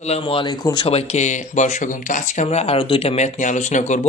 আসসালামু আলাইকুম সবাইকে আবার স্বাগতম। তো আজকে আমরা আরও দুইটা ম্যাথ নিয়ে আলোচনা করব।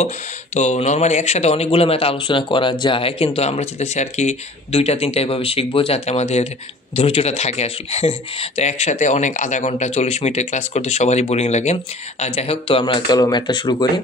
তো নর্মালি একসাথে অনেকগুলো ম্যাথ আলোচনা করা যায়, কিন্তু আমরা চাইতেছি আর কি দুইটা তিনটা এভাবে শিখবো যাতে আমাদের ধৈর্যটা থাকে আসলে। তো একসাথে অনেক আধা ঘন্টা 40 মিনিটের ক্লাস করতে সবারই বোরিং লাগে। যাই হোক, তো আমরা চলো ম্যাথটা শুরু করি।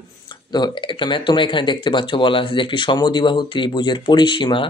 তো একটা ম্যাথ তোমরা এখানে দেখতে পাচ্ছ, বলা আছে যে একটি সমদ্বিবাহু ত্রিভুজের পরিসীমা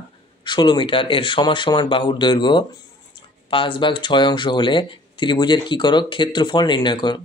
16 মিটার, এর সমান সমান বাহুর দৈর্ঘ্য 5/6 অংশ হলে ত্রিভুজের কী করো, ক্ষেত্রফল নির্ণয় করো।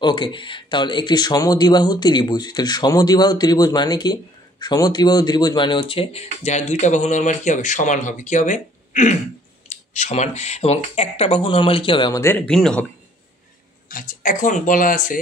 ওকে, তাহলে একটি সমদ্বিবাহু ত্রিভুজ, তাহলে সমদ্বিবাহু ত্রিভুজ মানে কি? সমদ্বিবাহু ত্রিভুজ মানে হচ্ছে যার দুইটা বাহু নর্মাল কী হবে, সমান হবে। কী হবে? সমান। এবং একটা বাহু নর্মাল কী হবে, আমাদের ভিন্ন হবে। আচ্ছা, এখন বলা আছে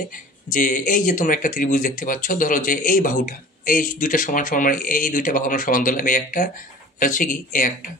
যে এই যে তোমরা একটা ত্রিভুজ দেখতে পাচ্ছ, ধরো যে এই বাহুটা, এই দুইটা সমান সমান মানে এই দুইটা বাহু আমরা সমান ধরলাম, এই একটা হচ্ছে কি এই একটা,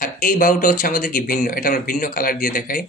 আর এই বাহুটা হচ্ছে আমাদের কি ভিন্ন। এটা আমরা ভিন্ন কালার দিয়ে দেখাই,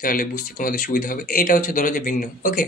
তাহলে বুঝতে তোমাদের সুবিধা হবে। এইটা হচ্ছে ধরো যে ভিন্ন। ওকে,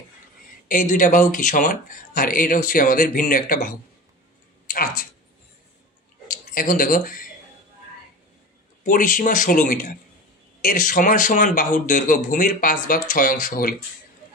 এই দুইটা বাহু কি সমান, আর এইটা হচ্ছে আমাদের ভিন্ন একটা বাহু। আচ্ছা, এখন দেখো পরিসীমা 16 মিটার, এর সমান সমান বাহুর দৈর্ঘ্য ভূমির 5/6 অংশ হলে।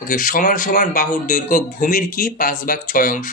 ওকে, সমান সমান বাহুর দৈর্ঘ্য ভূমির কি 5/6 অংশ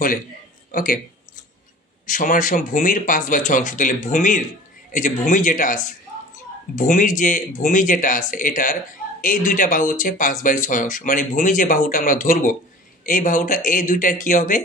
হলে। ওকে, সমান সমান ভূমির 5/6 অংশ, তাহলে ভূমির এই যে ভূমি যেটা আছে, ভূমি যেটা আছে এটার এই দুইটা বাহু হচ্ছে 5/6 অংশ, মানে ভূমি যে বাহুটা আমরা ধরবো, এই বাহুটা এই দুইটা কি হবে,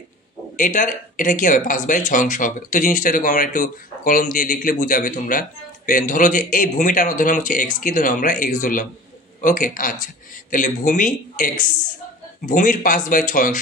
এটা কি হবে 5/6 অংশ হবে। তো জিনিসটা এরকম আমরা একটু কলম দিয়ে লিখলে বুঝাবে তোমরা। ধরো যে এই ভূমিটা আমরা ধরলাম হচ্ছে এক্স, কি ধরো আমরা এক্স ধরলাম। ওকে, আচ্ছা, তাহলে ভূমি এক্স, ভূমির 5/6 অংশ,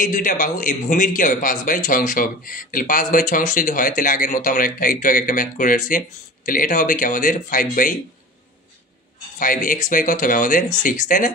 এই দুইটা বাহু এই ভূমির কি হবে 5/6 অংশ হবে। তাহলে 5/6 অংশ যদি হয়, তাহলে আগের মতো আমরা একটু আগে একটা ম্যাথ করে আসছি, তাহলে এটা হবে কি আমাদের 5/5 কত হবে আমাদের 6, তাই না?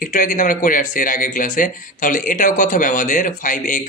একটু আগে কিন্তু আমরা করে আসছি এর আগের ক্লাসে। তাহলে এটাও কত হবে আমাদের 5x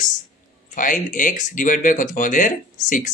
ডিভাইড বাই কত আমাদের 6।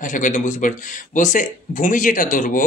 আশা করি তুমি বুঝতে পারছো। বলছে ভূমি যেটা ধরবো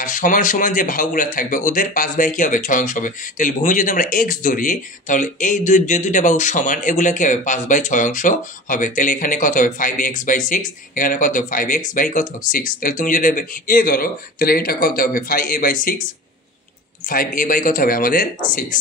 আর সমান সমান যে বাহুগুলো থাকবে ওদের 5/6 অংশ হবে। তাহলে ভূমি যদি আমরা এক্স ধরি, তাহলে এই যে দুইটা বাহু সমান, এগুলা কি হবে 5/6 অংশ হবে। তাহলে এখানে কত হবে 5x/6, এখানে কত 5x/6। তাহলে তুমি যদি এ ধরো, তাহলে এটা কত হবে 5a/6, 5a কত হবে আমাদের 6।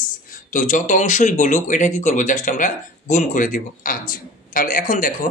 তো যত অংশই বলুক, এটা কি করবো, জাস্ট আমরা গুণ করে দিব। আচ্ছা, তাহলে এখন দেখো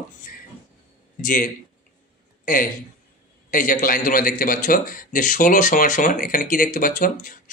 যে এই এই যে একটা লাইন তোমরা দেখতে পাচ্ছ যে 16 সমান সমান, এখানে কি দেখতে পাচ্ছ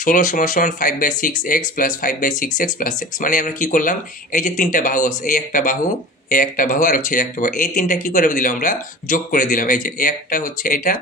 16 সমান সমান 5/6x প্লাস 5/6x প্লাস 6। মানে আমরা কি করলাম, এই যে তিনটা বাহু আছে, এই একটা বাহু, এই একটা বাহু, আর হচ্ছে একটা বাহু, এই তিনটা কি করে দিলাম আমরা, যোগ করে দিলাম। এই যে এই একটা হচ্ছে এটা,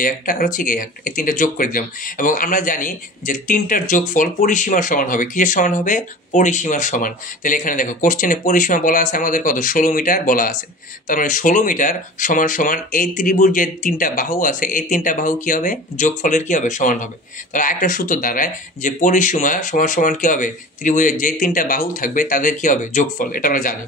এই একটা, আর হচ্ছে এই একটা, এই তিনটা যোগ করে দিলাম। এবং আমরা জানি যে তিনটার যোগফল পরিসীমার সমান হবে। কিসের সমান হবে? পরিসীমার সমান। তাহলে এখানে দেখো কোশ্চেনে পরিসীমা বলা আছে আমাদের কত, 16 মিটার বলা আছে। তার মানে 16 মিটার সমান সমান এই ত্রিভুজ যে তিনটা বাহু আছে, এই তিনটা বাহু কি হবে, যোগফলের কি হবে, সমান হবে। তাহলে একটা সূত্র দ্বারায় যে পরিসীমা সমান সমান কি হবে, ত্রিভুজের যে তিনটা বাহু থাকবে তাদের কি হবে, যোগফল। এটা আমরা জানি।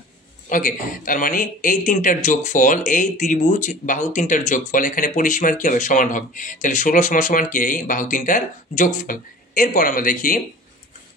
ওকে, তার মানে এই তিনটার যোগফল, এই ত্রিভুজ বাহু তিনটার যোগফল এখানে পরিসীমার কি হবে, সমান হবে। তাহলে 16 সমান সমান কি, এই বাহু তিনটার যোগফল। এরপর আমরা দেখি,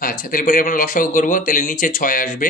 আচ্ছা তাহলে পরে আমরা লসাগু করবো, তাহলে নিচে 6 আসবে,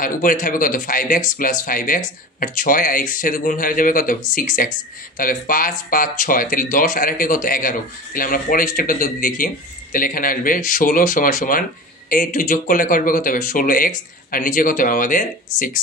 আর উপরে থাকবে কত 5x প্লাস 5x, আর 6 আর x এর সাথে গুণ হয়ে যাবে কত 6x। তাহলে 5 5 6, তাহলে 10 আর 1 কত 11। তাহলে আমরা পরের স্টেপটা যদি দেখি, তাহলে এখানে আসবে 16 সমান সমান এই একটু যোগ করলে করবে কত হবে 16x, আর নিচে কত হবে আমাদের 6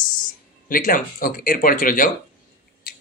লিখলাম। ওকে, এরপরে চলে যাও,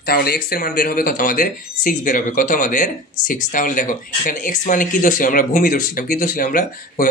তাহলে x এর মান বের হবে কত আমাদের 6 বের হবে, কত আমাদের 6। তাহলে দেখো এখানে x মানে কি ধরছিলাম আমরা, ভূমি ধরছিলাম। কি ধরছিলাম আমরা,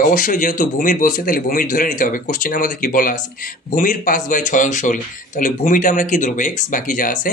অবশ্যই যেহেতু ভূমির বলছে তাহলে ভূমির ধরে নিতে হবে। কোশ্চেনে আমাদের কি বলা আছে, ভূমির 5/6 অংশ হলে, তাহলে ভূমিটা আমরা কি ধরবো x, বাকি যা আছে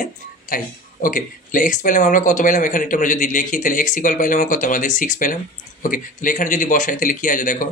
তাই। ওকে, তাহলে x পেলাম আমরা কত পেলাম, এখানে এটা আমরা যদি লিখি তাহলে x ইকুয়াল পেলাম কত আমাদের 6 পেলাম। ওকে, তাহলে এখানে যদি বসাই তাহলে কি আছে দেখো,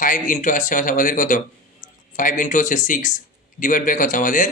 5 ইন্টু আসছে আমাদের কত, 5 ইন্টু হচ্ছে 6 ডিভাইড বাই কত আমাদের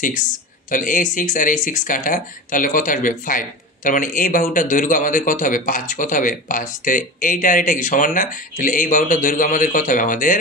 6। তাহলে এই 6 আর এই 6 কাটা, তাহলে কত আসবে 5। তার মানে এই বাহুটার দৈর্ঘ্য আমাদের কত হবে 5, কত হবে 5। তাহলে এইটা আর এটা কি সমান না, তাহলে এই বাহুটার দৈর্ঘ্য আমাদের কত হবে, আমাদের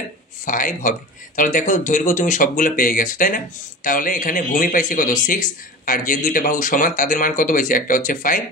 5 হবে। তাহলে দেখো দৈর্ঘ্য তুমি সবগুলো পেয়ে গেছো, তাই না? তাহলে এখানে ভূমি পাইছি কত 6, আর যে দুইটা বাহু সমান তাদের মান কত পাইছি, একটা হচ্ছে 5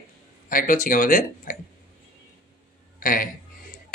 আর একটা হচ্ছে কি আমাদের 5। হ্যাঁ,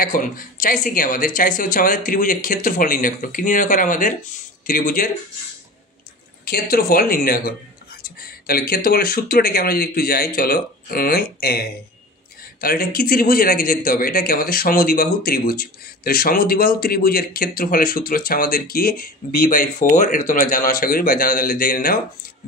এখন চাইছে কি আমাদের, চাইছে হচ্ছে আমাদের ত্রিভুজের ক্ষেত্রফল নির্ণয় করো। কি নির্ণয় করো, আমাদের ত্রিভুজের ক্ষেত্রফল নির্ণয় করো। আচ্ছা, তাহলে ক্ষেত্রফলের সূত্রটাকে আমরা যদি একটু যাই, চলো তাহলে এটা কি ত্রিভুজ, এটাকে দেখতে হবে। এটা কি আমাদের সমদ্বিবাহু ত্রিভুজ। তাহলে সমদ্বিবাহু ত্রিভুজের ক্ষেত্রফলের সূত্র হচ্ছে আমাদের কি b/4, এটা তোমরা জানো আশা করি, বা জানা জানলে দেখে নাও।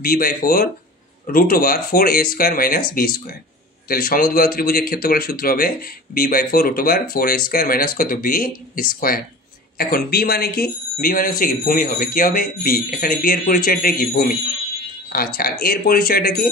b/4 √4a² - b²। তাহলে সমদ্বিবাহু ত্রিভুজের ক্ষেত্রফলের সূত্র হবে b/4 √4a² - কত b²। এখন বি মানে কি, বি মানে হচ্ছে কি ভূমি হবে, কি হবে বি। এখানে বি এর পরিচয়টা কি ভূমি। আচ্ছা, আর এর পরিচয়টা কি,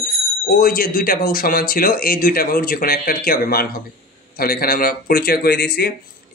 ওই যে দুইটা বাহু সমান ছিল, এই দুইটা বাহুর যে কোনো একটার কি হবে মান হবে। তাহলে এখানে আমরা পরিচয় করে দিয়েছি,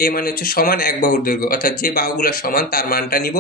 এ মানে হচ্ছে সমান এক বাহুর দৈর্ঘ্য, অর্থাৎ যে বাহুগুলো সমান তার মানটা নিব,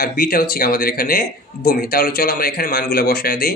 আর বিটা হচ্ছে আমাদের এখানে ভূমি। তাহলে চলো আমরা এখানে মানগুলো বসায় দিই।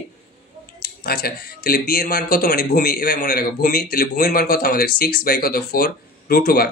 আচ্ছা, তাহলে বি এর মান কত, মানে ভূমি, এবার মনে রাখো ভূমি। তাহলে ভূমির মান কত আমাদের 6/4 √4।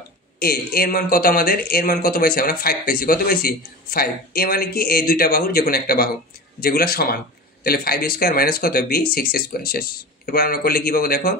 এর মান কত আমাদের, এর মান কত পাইছি আমরা 5 পাইছি। কত পাইছি 5। এ মানে কি এই দুইটা বাহুর যে কোনো একটা বাহু যেগুলো সমান। তাহলে 5² - কত b 6² শেষ। এরপর আমরা করলে কী পাবো দেখো,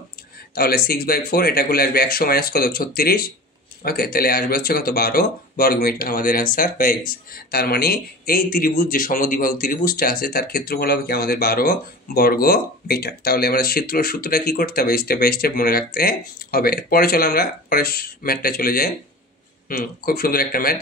তাহলে 6/4 এটা করলে আসবে 100 - কত 36। ওকে, তাহলে আসবে হচ্ছে কত 12 বর্গমিটার। আমাদের অ্যান্সার হয়ে গেছে। তার মানে এই ত্রিভুজ যে সমদ্বিবাহু ত্রিভুজটা আছে তার ক্ষেত্রফল হবে কি আমাদের 12 বর্গ মিটার। তাহলে আমরা সূত্রটা কি করতে হবে, স্টেপ বাই স্টেপ মনে রাখতে হবে। পরে চলো আমরা পরের ম্যাথটা চলে যাই। খুব সুন্দর একটা ম্যাথ।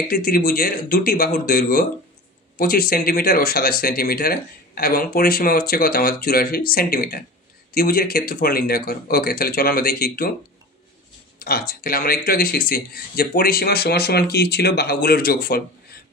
একটি ত্রিভুজের দুটি বাহুর দৈর্ঘ্য 25 সেন্টিমিটার ও 27 সেন্টিমিটার এবং পরিসীমা হচ্ছে কত আমাদের 84 সেন্টিমিটার। ত্রিভুজের ক্ষেত্রফল নির্ণয় করো। ওকে, তাহলে চলো আমরা দেখি একটু। আচ্ছা, তাহলে আমরা একটু আগে শিখছি যে পরিসীমা সমান সমান কি ছিল, বাহুগুলোর যোগফল।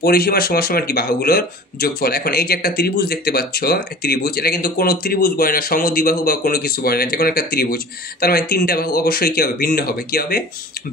পরিসীমা সমান সমান কি বাহুগুলোর যোগফল। এখন এই যে একটা ত্রিভুজ দেখতে পাচ্ছ, ত্রিভুজ, এটা কিন্তু কোনো ত্রিভুজ বলে না, সমদ্বিবাহু বা কোনো কিছু বলে না, যে কোনো একটা ত্রিভুজ। তার মানে তিনটা বাহু অবশ্যই কি হবে, ভিন্ন হবে। কি হবে,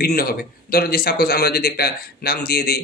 ভিন্ন হবে। ধরো যে সাপোজ আমরা যদি একটা নাম দিয়ে দিই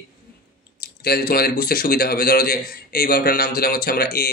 তাহলে তোমাদের বুঝতে সুবিধা হবে। ধরো যে এই বাহুটার নাম দিলাম হচ্ছে আমরা এ,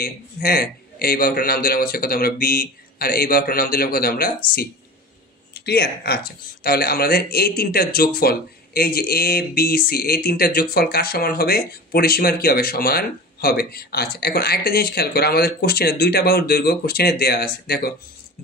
হ্যাঁ, এই বাহুটার নাম দিলাম হচ্ছে কত আমরা বি, আর এই বাহুটার নাম দিলাম কত আমরা সি। ক্লিয়ার? আচ্ছা, তাহলে আমাদের এই তিনটার যোগফল, এই যে এ বি সি, এই তিনটার যোগফল কার সমান হবে, পরিসীমার কি হবে, সমান হবে। আচ্ছা, এখন আরেকটা জিনিস খেয়াল করো, আমাদের কোশ্চেনে দুইটা বাহুর দৈর্ঘ্য কোশ্চেনে দেওয়া আছে। দেখো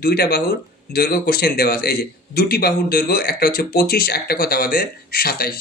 দুইটা বাহুর দৈর্ঘ্য কোশ্চেন দেওয়া আছে। এই যে দুটি বাহুর দৈর্ঘ্য, একটা হচ্ছে 25, একটা কত আমাদের 27।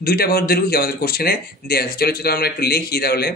দুইটা বাহুর দৈর্ঘ্য কি আমাদের কোশ্চেনে দেওয়া আছে। চলো চলো আমরা একটু লিখি তাহলে।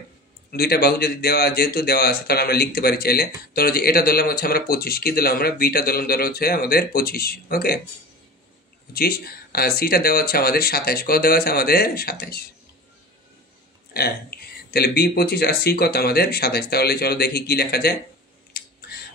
দুইটা বাহু যদি যেহেতু দেওয়া আছে তাহলে আমরা লিখতে পারি চাইলে। ধরো যে এটা ধরলাম হচ্ছে আমরা 25, কি দিলাম আমরা বিটা ধরলাম ধরো হচ্ছে আমাদের 25। ওকে, 25, আর সিটা দেওয়া হচ্ছে আমাদের 27। কত দেওয়া আছে আমাদের 27। হ্যাঁ, তাহলে বি 25 আর সি কত আমাদের 27। তাহলে চলো দেখি কি লেখা যায়।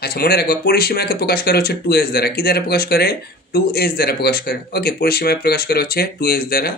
আচ্ছা, মনে রাখবো পরিসীমাকে প্রকাশ করে হচ্ছে 2s দ্বারা। কি দ্বারা প্রকাশ করে, 2s দ্বারা প্রকাশ করে। ওকে, পরিসীমায় প্রকাশ করে হচ্ছে 2s দ্বারা।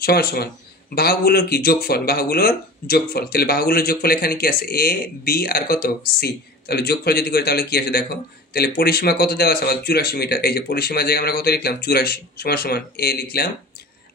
সমান সমান বাহুগুলোর কি যোগফল, বাহুগুলোর যোগফল। তাহলে বাহুগুলোর যোগফল এখানে কি আছে, এ বি আর কত সি। তাহলে যোগফল যদি করি তাহলে কি আসে দেখো। তাহলে পরিসীমা কত দেওয়া আছে আমাদের 84 মিটার। এই যে পরিসীমা জায়গায় আমরা কত লিখলাম 84, সমান সমান এ লিখলাম,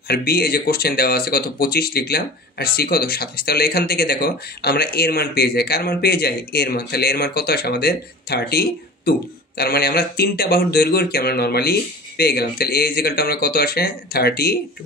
আর বি এই যে কোশ্চেন দেওয়া আছে কত 25 লিখলাম, আর সি কত 27। তাহলে এখান থেকে দেখো আমরা এর মান পেয়ে যাই। কার মান পেয়ে যাই, এর মান। তাহলে এর মান কত আসে আমাদের 32। তার মানে আমরা তিনটা বাহুর দৈর্ঘ্য কি আমরা নর্মালি পেয়ে গেলাম। তাহলে এই জায়গাটা আমরা কত আসে 32।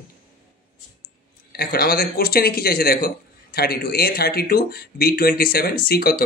এখন আমাদের কোশ্চেনে কি চাইছে দেখো 32, এ 32, বি 27, সি কত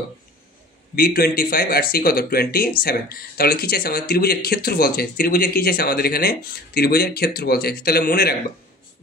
বি 25 আর সি কত 27। তাহলে কি চাইছে আমাদের ত্রিভুজের ক্ষেত্রফল চাইছে। ত্রিভুজের কি চাইছে আমাদের এখানে, ত্রিভুজের ক্ষেত্রফল চাইছে। তাহলে মনে রাখবা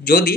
যদি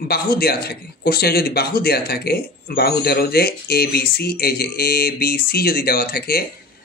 বাহু দেয়া থাকে, কোশ্চেনে যদি বাহু দেয়া থাকে, বাহু ধরো যে এ বি সি, এই যে এ বি সি যদি দেওয়া থাকে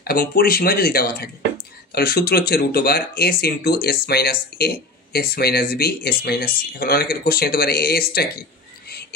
এবং পরিসীমা যদি দেওয়া থাকে, তাহলে সূত্র হচ্ছে √s × s - a s - b s - c। এখন অনেকের কোশ্চেন হতে পারে এসটা কি,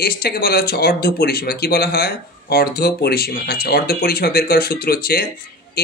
এসটাকে বলা হচ্ছে অর্ধ পরিসীমা। কি বলা হয়, অর্ধ পরিসীমা। আচ্ছা, অর্ধ পরিসীমা বের করার সূত্র হচ্ছে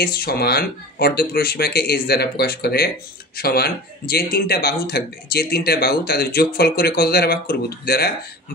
এস সমান, অর্ধ পরিসীমাকে এস দ্বারা প্রকাশ করে, সমান যে তিনটা বাহু থাকবে, যে তিনটা বাহু তাদের যোগফল করে কত দ্বারা ভাগ করব, 2 দ্বারা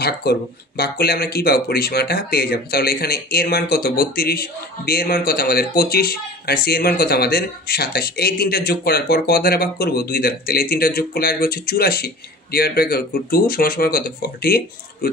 ভাগ করব। ভাগ করলে আমরা কি পাবো, পরিসীমাটা পেয়ে যাব। তাহলে এখানে এর মান কত 32, বি এর মান কত আমাদের 25, আর সি এর মান কত আমাদের 27। এই তিনটা যোগ করার পর কত দ্বারা ভাগ করব, 2 দ্বারা। তাহলে এই তিনটা যোগ করলে আসবে হচ্ছে 84 ডিভাইড বাই 2 সমান সমান কত 42।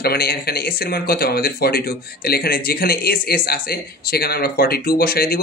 তার মানে এখানে এস এর মান কত আমাদের 42। তাহলে এখানে যেখানে এস এস আছে সেখানে আমরা 42 বসাই দিব,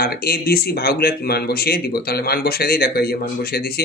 আর এ বি সি ভাগগুলোর মান বসিয়ে দিব। তাহলে মান বসাই দিই, দেখো এই যে মান বসিয়ে দিছি।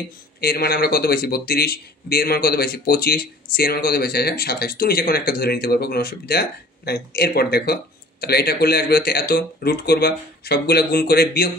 এর মান আমরা কত পাইছি 32, বি এর মান কত পাইছি 25, সি এর মান কত পাইছি 27। তুমি যে কোনো একটা ধরে নিতে পারবো, কোনো অসুবিধা নাই। এরপর দেখো তাহলে এটা করলে আসবে হতে এত, রুট করবা, সবগুলো গুণ করে বিয়োগ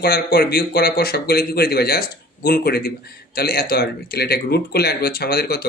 করার পর সবগুলো কি করে দিবা, জাস্ট গুণ করে দিবা। তাহলে এত আসবে। তাহলে এটাকে রুট করলে আসবে হচ্ছে আমাদের কত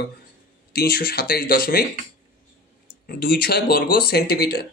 327.26 বর্গ সেন্টিমিটার।